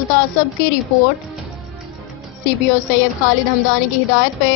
ابوالتعصب کی رپورٹ۔ سی پی او سید خالد ہمدانی کی ہدایت پہ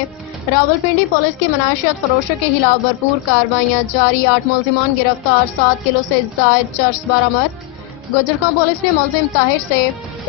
راولپنڈی پولیس کی منشیات فروشوں کے خلاف بھرپور کارروائیاں جاری، 8 ملزمان گرفتار، 7 کلو سے زائد چرس برآمد۔ گجرخاں پولیس نے ملزم طاہر سے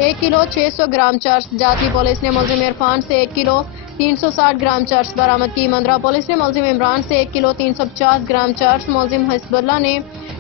1 کلو 600 گرام چرس، جاتی پولیس نے ملزم عرفان سے 1 کلو 360 گرام چرس برآمد کی۔ مندرا پولیس نے ملزم عمران سے 1 کلو 350 گرام چرس، ملزم حسب اللہ نے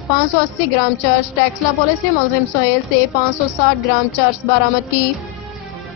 580 گرام چرس، ٹیکسلا پولیس نے ملزم سہیل سے 560 گرام چرس برآمد کی۔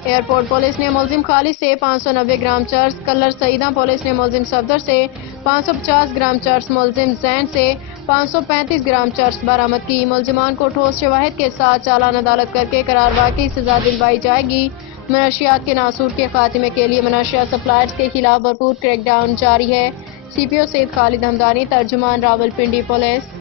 ایئرپورٹ پولیس نے ملزم خالد سے 590 گرام چرس، کلر سعیدہ پولیس نے ملزم صفدر سے 550 گرام چرس، ملزم زین سے 535 گرام چرس برآمد کی۔ ملزمان کو ٹھوس شواہد کے ساتھ چالان عدالت کر کے قرار واقعی سزا دلوائی جائے گی۔ منشیات کے ناسور کے خاتمے کے لیے منشیات سپلائرز کے خلاف بھرپور کریک ڈاؤن جاری ہے۔ سی پی او سید خالد ہمدانی، ترجمان راولپنڈی پولیس۔